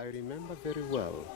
I remember very well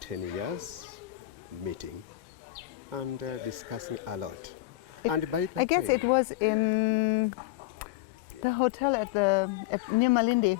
10 years meeting and discussing a lot. And by the I guess it was in the hotel near Malindi.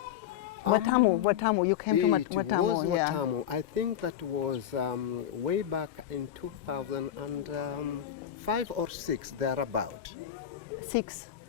Watamu. You came to Watamu. It was Watamu. I think that was way back in 2005 or 6, thereabout.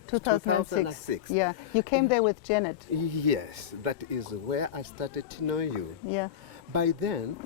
2006. Yeah, you came there with Janet. Yes, that is where I started to know you. Yeah. By then,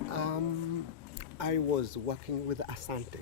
I was working with Asante,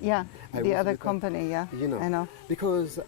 Yeah, the other company, yeah. I know. Because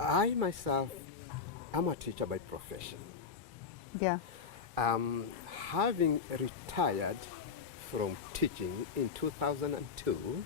I myself, I'm a teacher by profession. Yeah. Having retired from teaching in 2002,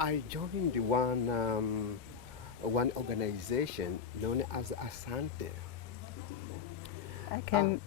I joined one organization known as Asante. I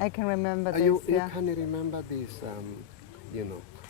can remember this. You can remember this,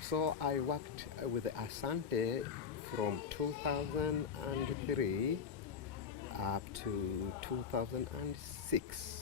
So I worked with Asante from 2003 up to 2006.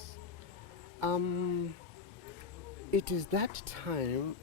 It is that time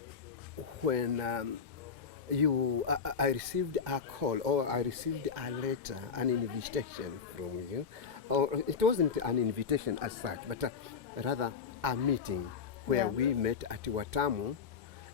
when I received a call, or I received a letter, an invitation from you. Or it wasn't an invitation as such, but rather a meeting where we met at Watamu.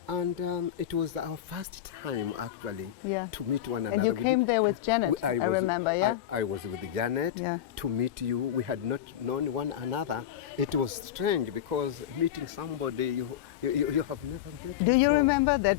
And it was our first time, actually, to meet one another. And you came there with Janet, I remember, yeah? I was with Janet to meet you. We had not known one another. It was strange because meeting somebody you have never met Do you remember that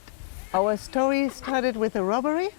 our story started with a robbery?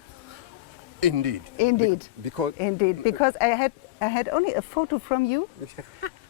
Indeed. Because I had only a photo from you,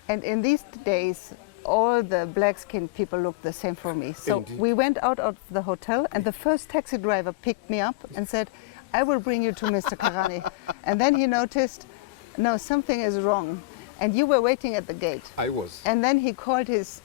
and in these days, all the black-skinned people looked the same for me. So we went out of the hotel, and the first taxi driver picked me up and said, I will bring you to Mr. Karani. And then he noticed, no, something is wrong. And you were waiting at the gate. I was. And then he called his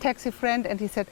taxi friend and he said,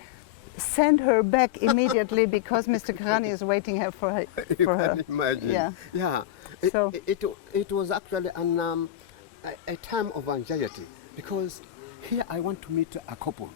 send her back immediately because Mr. Karani is waiting for her. You can imagine. Yeah. It was actually a time of anxiety because here I want to meet a couple.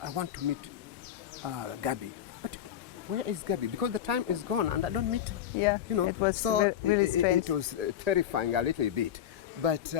I want to meet Gabi. But where is Gabi? Because the time is gone and I don't meet her. Yeah, it was so really strange. It was terrifying a little bit. But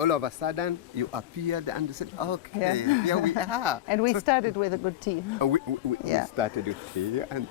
all of a sudden, you appeared and said, okay, here we are. And we started with a good tea. We started with tea, and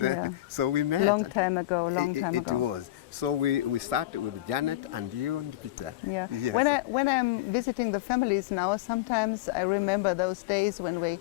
so we met. Long time ago. It was. So we started with Janet and you and Peter. Yeah. Yes. When I'm visiting the families now, sometimes I remember those days when we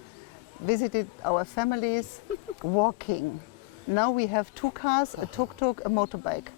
visited our families walking. Now we have 2 cars, a tuk-tuk, a motorbike.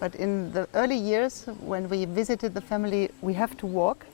But in the early years, when we visited the family, we have to walk.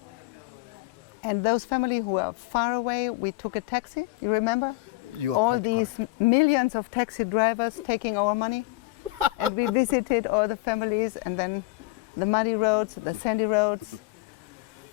And those families who are far away, we took a taxi. You remember? All these millions of taxi drivers taking our money. And we visited all the families, and then the muddy roads, the sandy roads.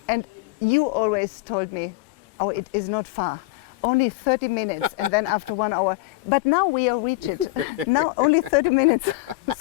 And you always told me, oh, it is not far. Only 30 minutes, and then after 1 hour. But now we are reach it. Now only 30 minutes.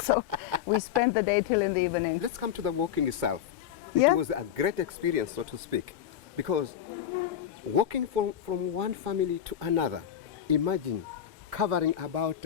So we spent the day till in the evening. Let's come to the walking itself. Yeah? It was a great experience, so to speak, because walking from one family to another, imagine covering about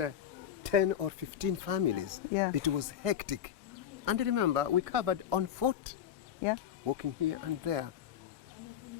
10 or 15 families. Yeah. It was hectic. And remember, we covered on foot, walking here and there.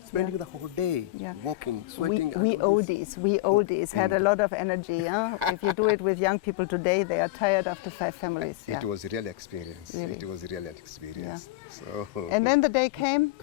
Spending the whole day walking, sweating. We oldies had a lot of energy. If you do it with young people today, they are tired after 5 families. It was a real experience. Really? It was a real experience. Yeah. So. And then the day came.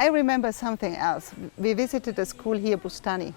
I remember something else. We visited a school here, Bustani.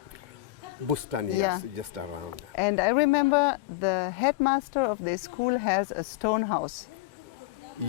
Bustani, yes, just around. And I remember the headmaster of this school has a stone house.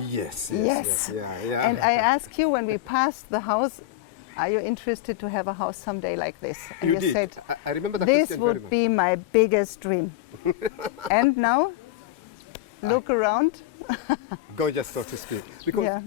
Yes. And I asked you when we passed the house, are you interested to have a house someday like this? And you said, I remember that this would be my biggest dream. And now, look around. Gorgeous, so to speak. Because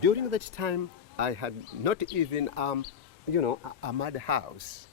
during that time, I had not even, a mud house.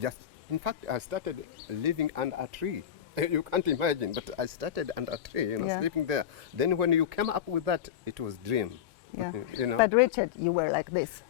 Just, in fact, I started living under a tree. You can't imagine, but I started under a tree, sleeping there. Then when you came up with that, it was dream. But Richard, you were like this.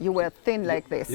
you were thin like this.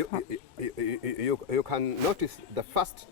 You can notice the first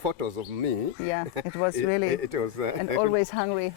photos of me. Yeah, it was really, it was, and always hungry.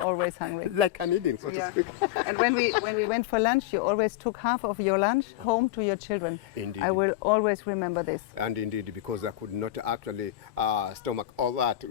Always hungry. Like an eating, so to speak. And when we went for lunch, you always took half of your lunch home to your children. Indeed. I will always remember this. And indeed, because I could not actually stomach all that,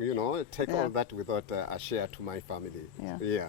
take all that without a share to my family. Yeah.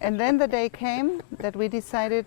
And then the day came that we decided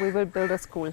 we will build a school.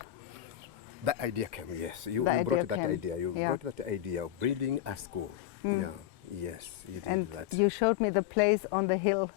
The idea came, yes. You brought that idea. You brought that idea of building a school. Yeah. Yes, you did and that. You showed me the place on the hill.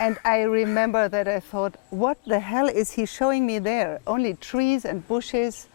And I remember that I thought, what the hell is he showing me there? Only trees and bushes.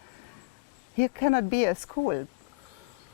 Here cannot be a school.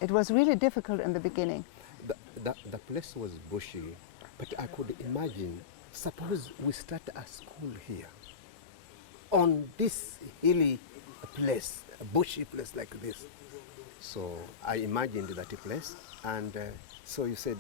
It was really difficult in the beginning. The place was bushy, but I could imagine, suppose we start a school here, on this hilly place, a bushy place like this. So I imagined that place, and so you said,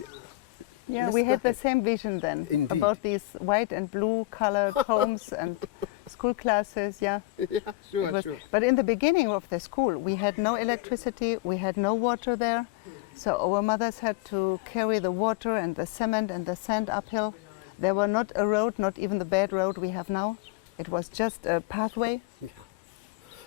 yeah, we had the same vision then. Indeed. About these white and blue colored homes and school classes, yeah. Yeah, sure. But in the beginning of the school, we had no electricity, we had no water there. So our mothers had to carry the water and the cement and the sand uphill. There were not a road, not even the bad road we have now. It was just a pathway. Yeah.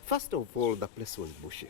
First of all, the place was bushy.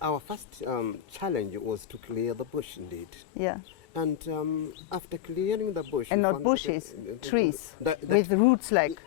Our first challenge was to clear the bush, indeed. Yeah. And after clearing the bush... And not bushes, trees, with roots like...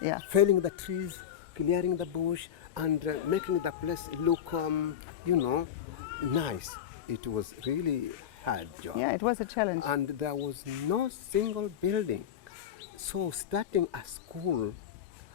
Yeah. Felling the trees, clearing the bush, and making the place look, nice. It was really hard job. Yeah, it was a challenge. And there was no single building. So starting a school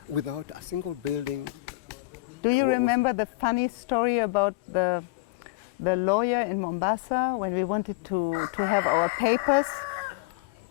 without a single building... Do you remember the funny story about the lawyer in Mombasa when we wanted to have our papers?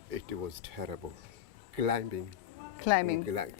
It was terrible. Climbing.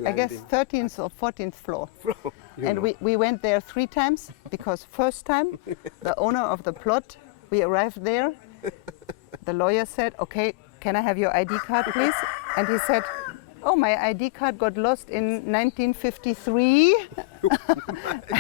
I guess 13th or 14th floor. And we went there 3 times because first time the owner of the plot, we arrived there. The lawyer said, okay, can I have your ID card, please? And he said, oh, my ID card got lost in 1953.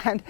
and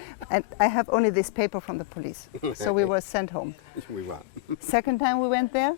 I have only this paper from the police. So we were sent home. We were. Second time we went there,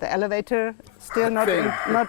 the elevator still not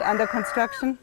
under construction.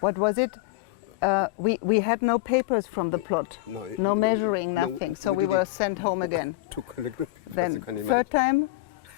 What was it? We had no papers from the plot, no measuring, nothing. So we were sent home again. To collect the Then third time,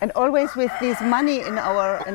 and always with this money in our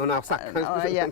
on our sack. Yeah.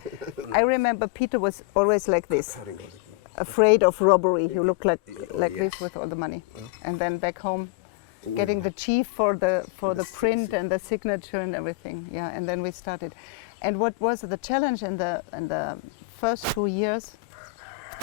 I remember Peter was always like this, afraid of robbery. He looked like this with all the money. And then back home, getting the chief for the print and the signature and everything. Yeah. And then we started. And what was the challenge in the first 2 years?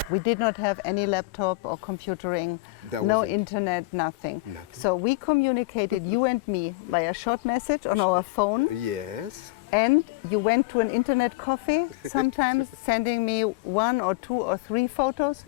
We did not have any laptop or computering, no internet, nothing. So we communicated, you and me, by a short message on our phone. Yes. And you went to an internet coffee, sometimes sending me 1 or 2 or 3 photos,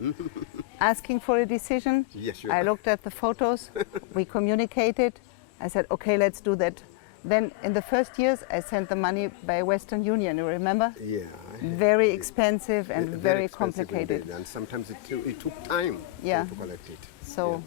asking for a decision. Yes, sure. I looked at the photos, we communicated. I said, okay, let's do that. Then in the first years, I sent the money by Western Union, you remember? Yeah. Very expensive and very complicated. Indeed. And sometimes it took time to collect it. So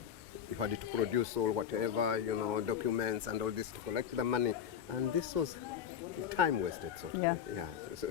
you had to produce all whatever, documents and all this to collect the money. And this was time wasted. So, yeah. So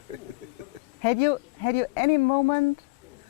Had you any moment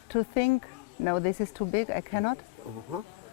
to think, no, this is too big, I cannot?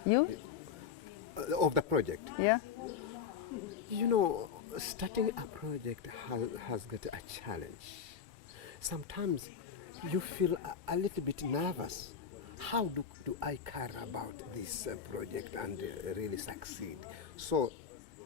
You? Of the project? Yeah. Starting a project has got a challenge. Sometimes you feel a little bit nervous. How do I care about this project and really succeed? So,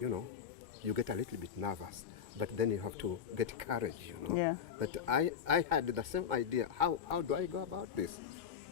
you get a little bit nervous, but then you have to get courage, Yeah. But I had the same idea. How do I go about this?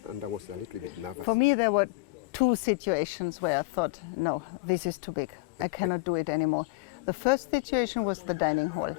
And I was a little bit nervous. For me, there were 2 situations where I thought, no, this is too big. I cannot do it anymore. The first situation was the dining hall.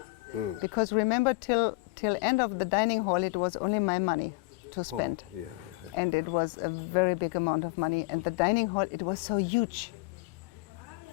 Because remember, till end of the dining hall, it was only my money to spend. Yeah. And it was a very big amount of money. And the dining hall, it was so huge.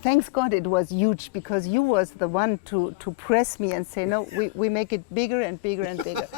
Thanks God it was huge, because you was the one to press me and say, no, we make it bigger and bigger and bigger.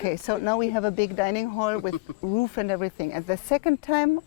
Okay, so now we have a big dining hall with roof and everything. And the second time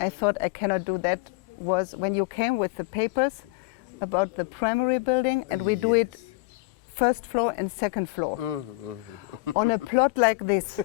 I thought I cannot do that was when you came with the papers about the primary building, and we do it first floor and second floor on a plot like this.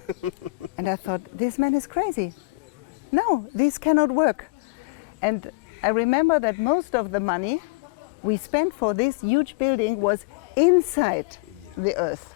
And I thought, this man is crazy. No, this cannot work. And I remember that most of the money we spent for this huge building was inside the earth.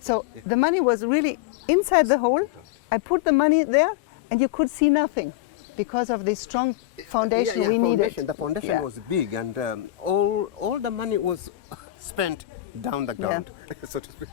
So the money was really inside the hole. I put the money there and you could see nothing because of this strong foundation we needed. The foundation was big, and all the money was spent down the ground, so to speak.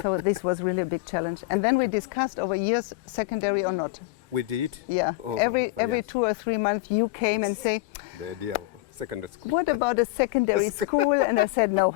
So this was really a big challenge. And then we discussed over years, secondary or not. We did? Yeah. Oh, every 2 or 3 months you came and say, the idea of secondary school. What about a secondary school? And I said, no,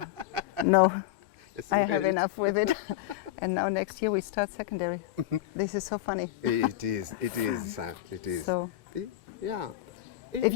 I have enough with it. And now next year we start secondary. This is so funny. It is. So, yeah. if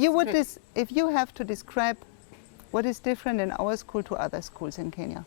you have to describe what is different in our school to other schools in Kenya,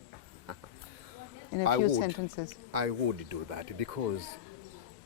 in a few sentences. I would do that because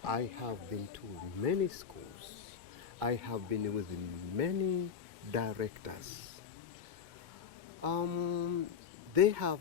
I have been to many schools. I have been with many directors. They have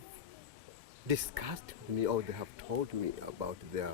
discussed with me, or they have told me about their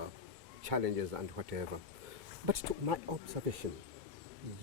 challenges and whatever. But to my observation,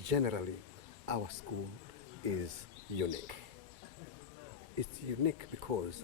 generally, our school is unique. It's unique because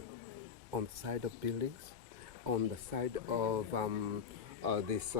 on the side of buildings, on the side of these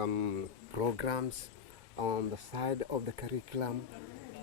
programs, on the side of the curriculum,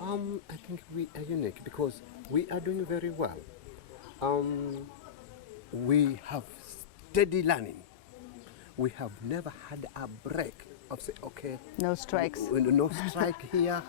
I think we are unique because we are doing very well. We have steady learning. We have never had a break of say, okay, no strikes. No strike here.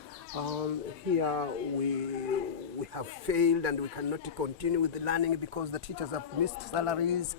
Here we have failed and we cannot continue with the learning because the teachers have missed salaries.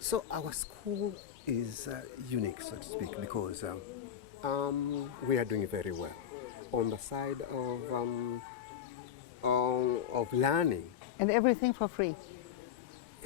So our school is unique, so to speak, because we are doing very well on the side of learning. And everything for free.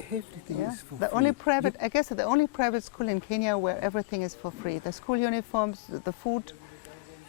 Everything is for the free. only private, I guess, the only private school in Kenya where everything is for free. The school uniforms, the food,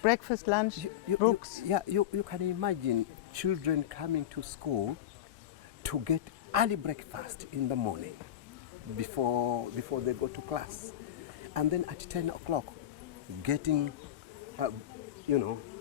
breakfast, lunch, books. You can imagine children coming to school to get early breakfast in the morning before they go to class, and then at 10 o'clock getting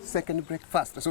second breakfast.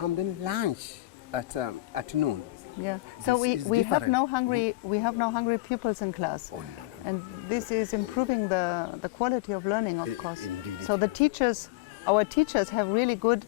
And then lunch at noon. Yeah. So we have no hungry pupils in class. Oh, no. And this is improving the quality of learning, of course. Indeed. So our teachers have really good,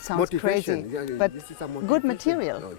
sounds motivation. crazy, but good material.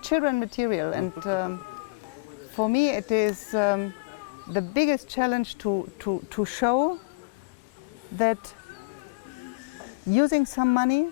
Children material. And for me it is the biggest challenge to show that using some money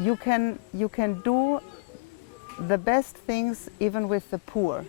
you can do the best things even with the poor.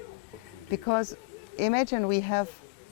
Because imagine we have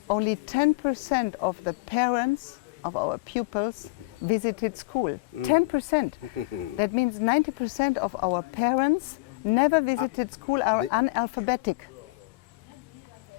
only 10% of the parents of our pupils visited school. 10%. That means 90% of our parents never visited school, are analphabetic.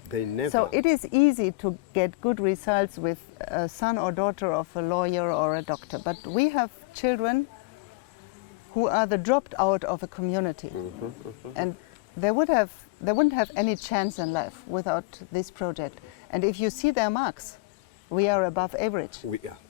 They never. So it is easy to get good results with a son or daughter of a lawyer or a doctor. But we have children who are the dropped out of a community. And they wouldn't have any chance in life without this project. And if you see their marks, we are above average.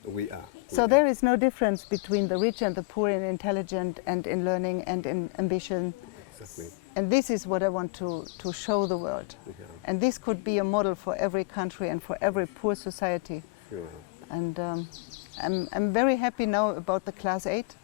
We are. So there is no difference between the rich and the poor in intelligence and in learning and in ambition. Exactly. And this is what I want to show the world. And this could be a model for every country and for every poor society. And I'm very happy now about the class 8.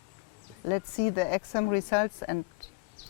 Let's see the exam results, and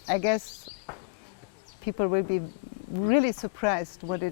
I guess people will be really surprised what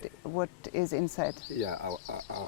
is inside. Yeah,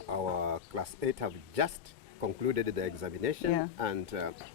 our class 8 have just concluded the examination, and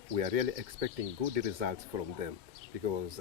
we are really expecting good results from them because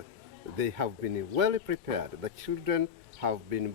they have been well prepared. The children have been,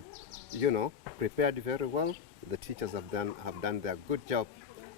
prepared very well. The teachers have done their good job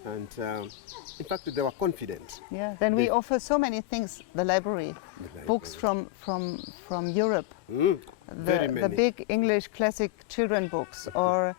And in fact, they were confident. Yeah. Then we offer so many things. The library, books from Europe, the big English classic children books, or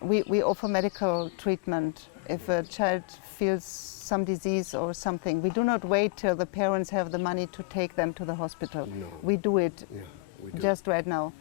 we offer medical treatment if a child feels some disease or something. We do not wait till the parents have the money to take them to the hospital. No. We do it just right now.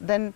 Then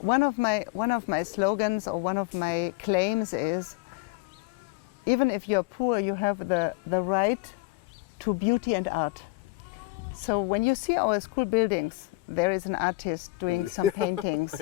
one of my slogans or one of my claims is, even if you're poor, you have the right to beauty and art. So when you see our school buildings, there is an artist doing some paintings.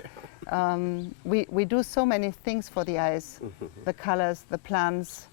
We do so many things for the eyes, the colors, the plants.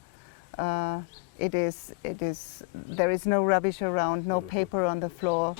There is no rubbish around, no paper on the floor.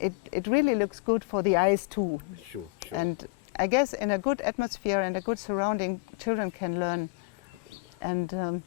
It really looks good for the eyes too. Sure. And I guess in a good atmosphere and a good surrounding, children can learn. And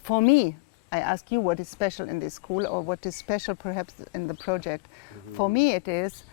for me, I ask you what is special in this school, or what is special perhaps in the project. For me it is,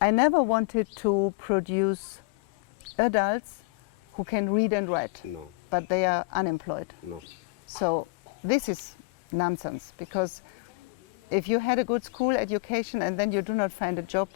I never wanted to produce adults who can read and write, but they are unemployed. So this is nonsense, because if you had a good school education and then you do not find a job,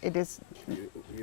it is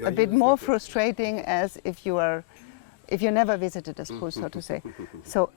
a bit more frustrating as if you never visited a school, so to say. So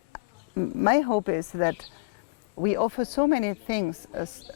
my hope is that we offer so many things, as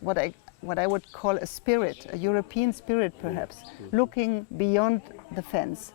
what I would call a spirit, a European spirit perhaps, looking beyond the fence,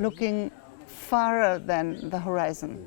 looking farther than the horizon,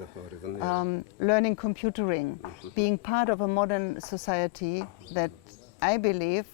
learning computering, being part of a modern society that I believe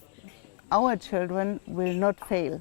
our children will not fail.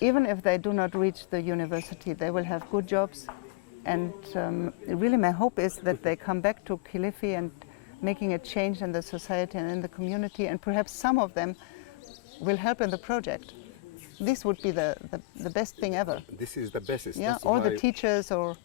Even if they do not reach the university, they will have good jobs. And really my hope is that they come back to Kilifi and making a change in the society and in the community, and perhaps some of them will help in the project. This would be the best thing ever. This is the best. Yeah, or the teachers, or...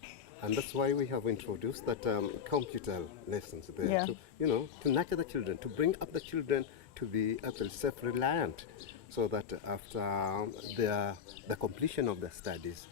And that's why we have introduced that computer lessons there, to nurture the children, to bring up the children to be self-reliant, so that after the completion of the studies,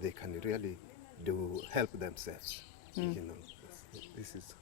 they can really help themselves. This is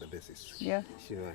the basis. Yeah. Sure.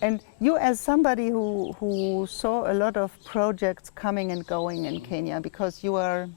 And you, as somebody who saw a lot of projects coming and going in Kenya, because you are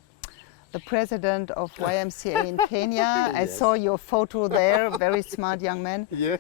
the president of YMCA in Kenya. I saw your photo there, very smart young man. Yeah.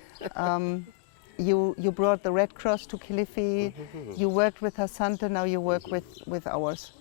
You brought the Red Cross to Kilifi. You worked with Asante, now you work with ours.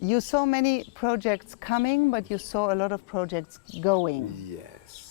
You saw many projects coming, but you saw a lot of projects going. Yes.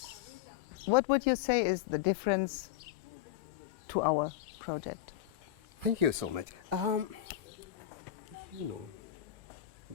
What would you say is the difference to our project? Thank you so much.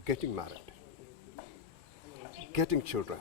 Getting married, getting children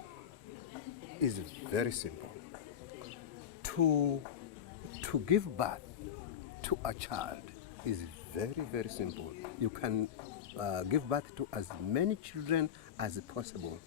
is very simple. To give birth to a child is very, very simple. You can give birth to as many children as possible.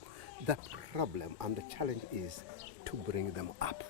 The problem and the challenge is to bring them up.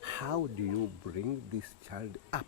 How do you bring this child up?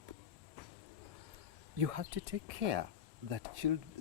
You have to take care that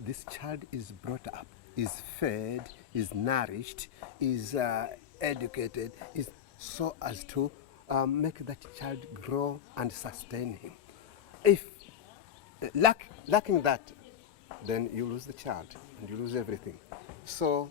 this child is brought up, is fed, is nourished, is educated, is so as to make that child grow and sustain him. If lacking that, then you lose the child and you lose everything. So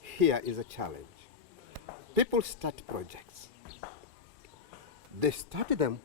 here is a challenge. People start projects. They start them,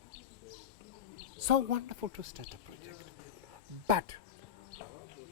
so wonderful to start a project, but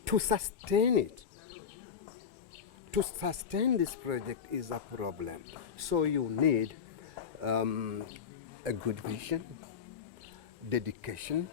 to sustain it, to sustain this project is a problem. So you need a good vision, dedication,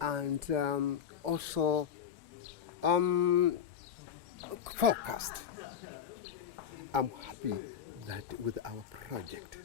and also forecast. I'm happy that with our project,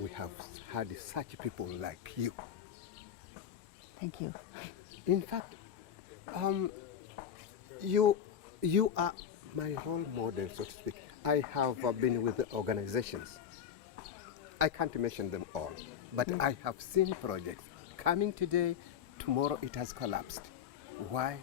we have had such people like you. Thank you. In fact, you are my role model, so to speak. I have been with the organizations. I can't mention them all, but I have seen projects coming today, tomorrow it has collapsed. Why?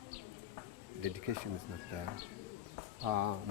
Dedication is not there,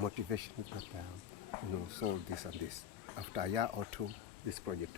motivation is not there, solve this and this. After a year or two, this project,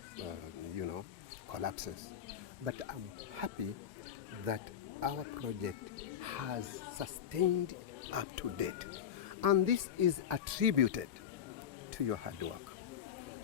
collapses. But I'm happy that our project has sustained up to date. And this is attributed to your hard work.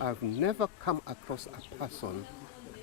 I've never come across a person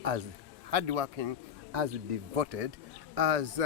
as hardworking, as devoted, as,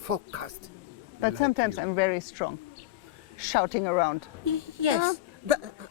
focused. But sometimes I'm very strong, shouting around. Yes,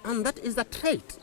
and that is a trait.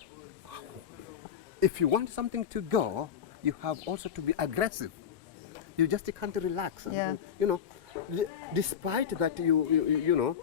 If you want something to go, you have also to be aggressive. You just can't relax. Yeah. Despite that you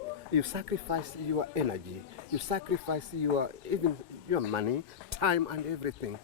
sacrifice your energy, you sacrifice even your money, time and everything.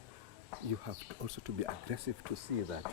You have also to be aggressive to see that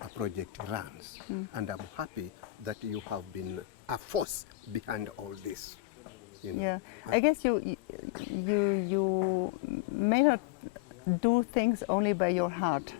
a project runs. And I'm happy that you have been a force behind all this. Yeah, I guess you may not do things only by your heart.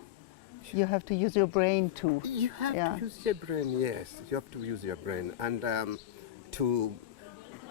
You have to use your brain too. You have to use your brain, yes. You have to use your brain and to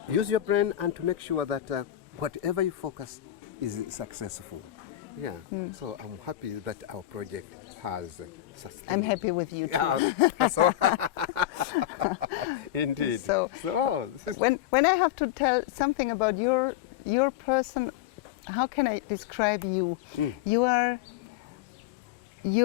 use your brain and to make sure that whatever you focus is successful. Yeah. So I'm happy that our project has sustained. I'm happy with you too. Yeah. Indeed. So when I have to tell something about your person, how can I describe you? You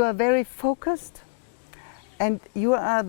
are very focused, and you are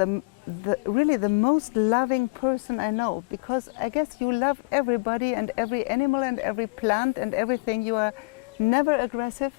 really the most loving person I know, because I guess you love everybody and every animal and every plant and everything. You are never aggressive,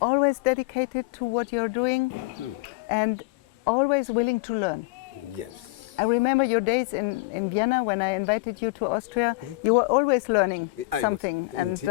always dedicated to what you're doing, and always willing to learn. Yes. I remember your days in Vienna when I invited you to Austria. You were always learning something, and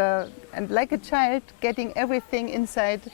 like a child, getting everything inside.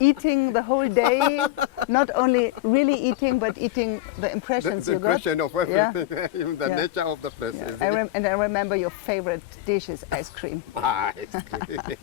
Eating the whole day, not only really eating, but eating the impressions the you got. impression of everything, even the nature of the place. Yeah. And I remember your favorite dish is ice cream. Ice cream.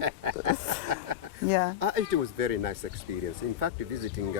Yeah. It was a very nice experience. In fact, visiting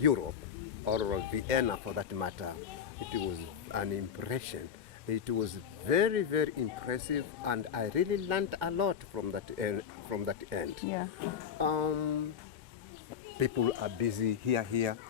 Europe, or Vienna for that matter, it was an impression. It was very, very impressive, and I really learned a lot from that end. Yeah. People are busy here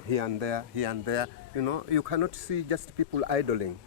and there. You cannot see just people idling,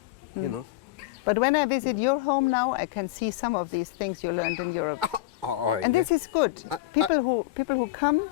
But when I visit your home now, I can see some of these things you learned in Europe. And this is good. People who come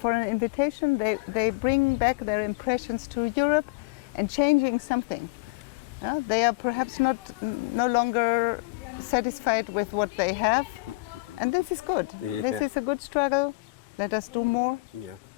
for an invitation, they bring back their impressions to Europe and changing something. They are perhaps no longer satisfied with what they have, and this is good. Yeah. This is a good struggle. Let us do more.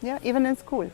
Yeah, even in school.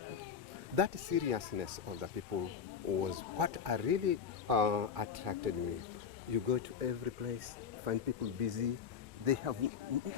That seriousness of the people was what really attracted me. You go to every place, find people busy. They have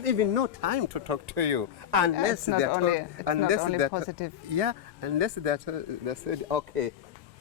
even no time to talk to you unless it's not only positive. Yeah, unless they said, okay,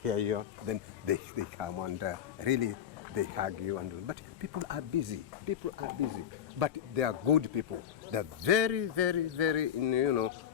here you are. Then they come and really they hug you but people are busy. But they are good people. They're very, very, very,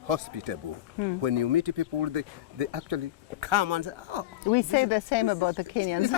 hospitable. When you meet people, they actually come and say, oh. We say the same about the Kenyans.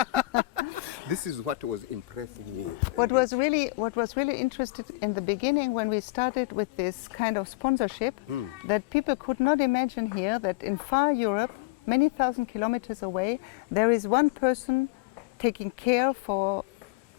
This is what was impressing me. What was really interesting in the beginning when we started with this kind of sponsorship, that people could not imagine here that in far Europe, many thousand kilometers away, there is one person taking care for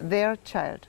their child.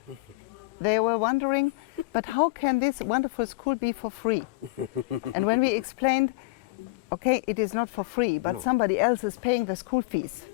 They were wondering, but how can this wonderful school be for free? And when we explained, okay, it is not for free, but somebody else is paying the school fees.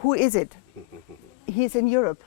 Who is it? He's in Europe.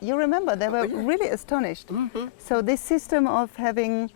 You remember, they were really astonished. So this system of having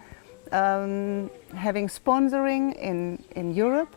sponsoring in Europe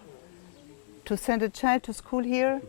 to send a child to school here,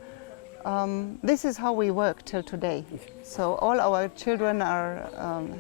this is how we work till today. So all our children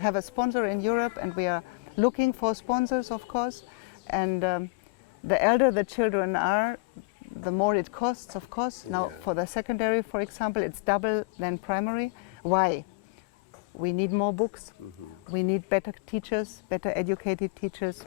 have a sponsor in Europe, and we are looking for sponsors, of course. And the elder the children are, the more it costs, of course. Now, for the secondary, for example, it's double than primary. Why? We need more books. We need better teachers, better educated teachers.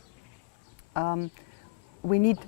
We need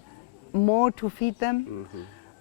more to feed them.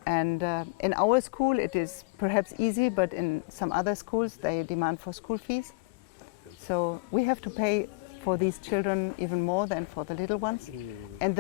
And in our school it is perhaps easy, but in some other schools they demand for school fees. So we have to pay for these children even more than for the little ones. And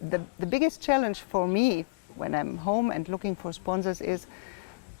the biggest challenge for me when I'm home and looking for sponsors is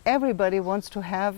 everybody wants to have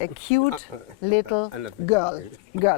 a cute little girl.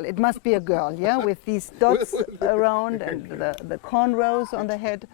It must be a girl, yeah, with these dots around and the cornrows on the head.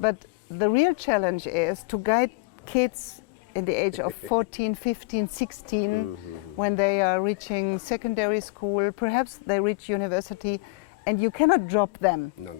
But the real challenge is to guide kids in the age of 14, 15, 16, when they are reaching secondary school, perhaps they reach university, and you cannot drop them. No.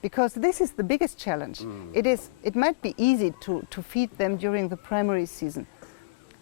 Because this is the biggest challenge. It might be easy to feed them during the primary season,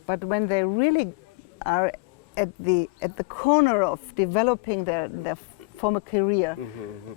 but when they really are at the corner of developing their former career,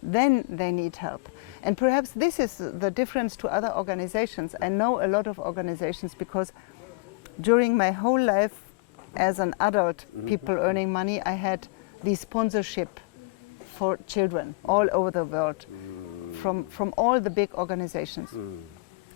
then they need help. And perhaps this is the difference to other organizations. I know a lot of organizations because during my whole life as an adult, people earning money, I had the sponsorship for children all over the world, from all the big organizations.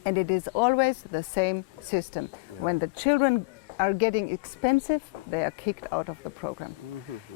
And it is always the same system. When the children are getting expensive, they are kicked out of the program.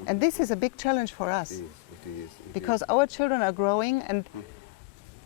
And this is a big challenge for us. It is. Because our children are growing, and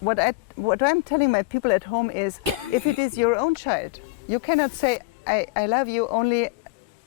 what I'm telling my people at home is, if it is your own child, you cannot say, I love you only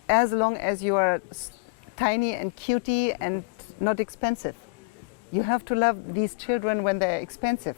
as long as you are tiny and cutie and not expensive. You have to love these children when they're expensive.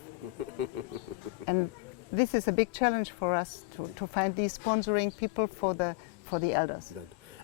And this is a big challenge for us to find these sponsoring people for the elders.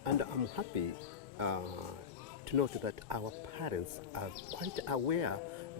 And I'm happy to note that our parents are quite aware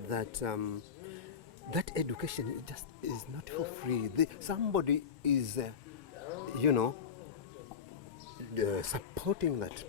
that that education is not for free. Somebody is, supporting that,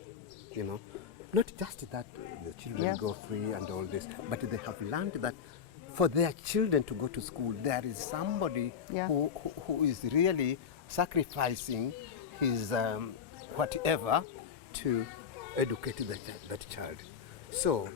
Not just that the children go free and all this, but they have learned that for their children to go to school, there is somebody who is really sacrificing his whatever to educate that child. So,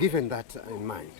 given that in mind,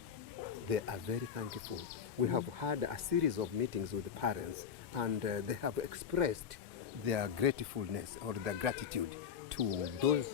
they are very thankful. We have had a series of meetings with the parents, and they have expressed their gratefulness or their gratitude to those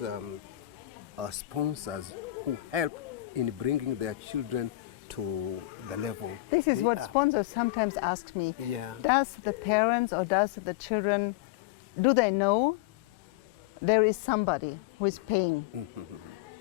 sponsors who help in bringing their children to the level. This is what sponsors sometimes ask me. Does the parents or does the children, do they know there is somebody who is paying?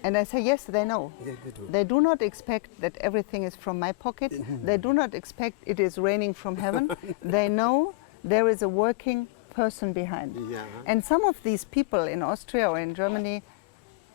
And I say, yes, they know. Yeah, they do. They do not expect that everything is from my pocket. They do not expect it is raining from heaven. They know there is a working person behind. And some of these people in Austria or in Germany,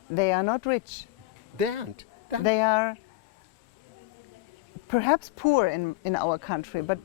they are not rich. They aren't. They are perhaps poor in our country, but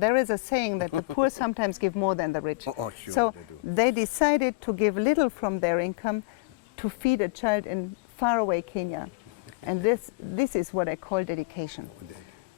there is a saying that the poor sometimes give more than the rich. Sure, so they decided to give little from their income to feed a child in faraway Kenya. And this is what I call dedication.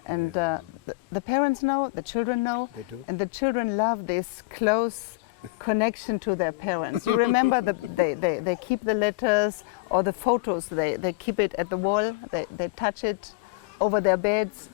And the parents know, the children know, and the children love this close connection to their parents. You remember they keep the letters or the photos, they keep it at the wall, they touch it over their beds.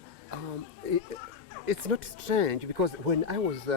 It's not strange, because when I was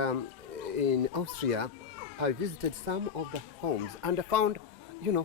in Austria, I visited some of the homes and I found,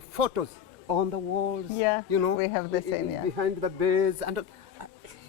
photos on the walls. Yeah, we have the same, behind the beds, and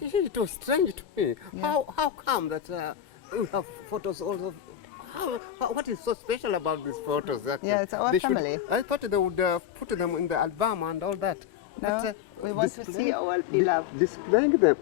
it was strange to me. How come that we have photos also? What is so special about these photos? Yeah, it's our family. I thought they would put them in the album and all that. No, but, we want to see our beloved. Displaying them.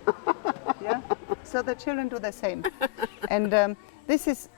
Yeah, so the children do the same. And this is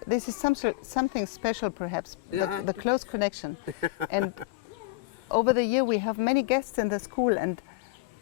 something special, perhaps, the close connection. And over the year we have many guests in the school, and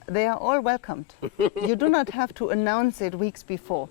they are all welcomed. You do not have to announce it weeks before.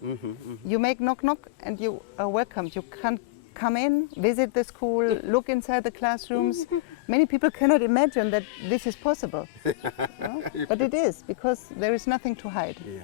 You make knock knock and you are welcomed. You can come in, visit the school, look inside the classrooms. Many people cannot imagine that this is possible. No? But it is, because there is nothing to hide. Yeah,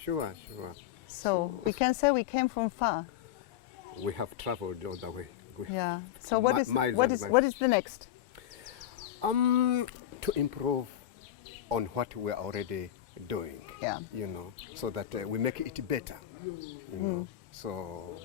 sure. So we can say we came from far. We have traveled all the way. Yeah. So what is the next? To improve on what we're already doing. Yeah. So that we make it better. So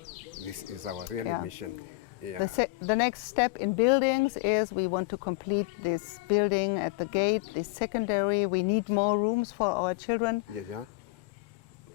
this is our real mission. Yeah. The next step in buildings is we want to complete this building at the gate, this secondary. We need more rooms for our children. Yeah, yeah.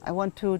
I want to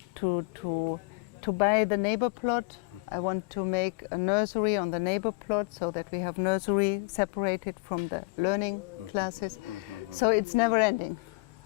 buy the neighbor plot. I want to make a nursery on the neighbor plot so that we have nursery separated from the learning classes. So it's never ending.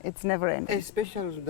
It's never ending. Especially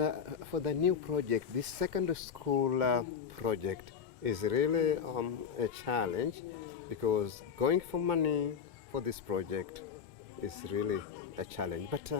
for the new project, this secondary school project is really a challenge, because going for money for this project is really a challenge. But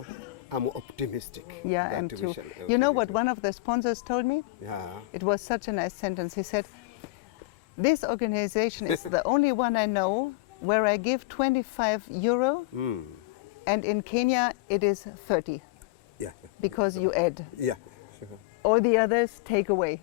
I'm optimistic. Yeah, I am too. You know what one of the sponsors told me? Yeah. It was such a nice sentence. He said, "This organization is the only one I know where I give 25 euro, and in Kenya it is 30, Yeah. because you add. Yeah. Sure. All the others take away."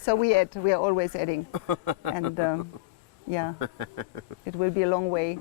So we add. We are always adding, and yeah, it will be a long way.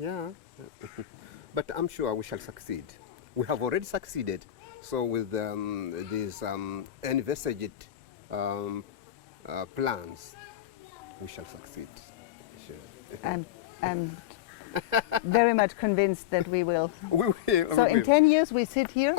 Yeah. But I'm sure we shall succeed. We have already succeeded. So with these envisaged plans, we shall succeed. Sure. I'm very much convinced that we will. We will. So we in will. 10 years we sit here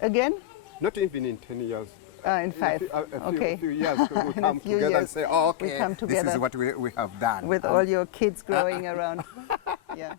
again? Not even in 10 years. In 5. Okay. A few years we In a come few together and years say, oh, we okay, come this together is what we have done. With all your kids growing around. Yeah.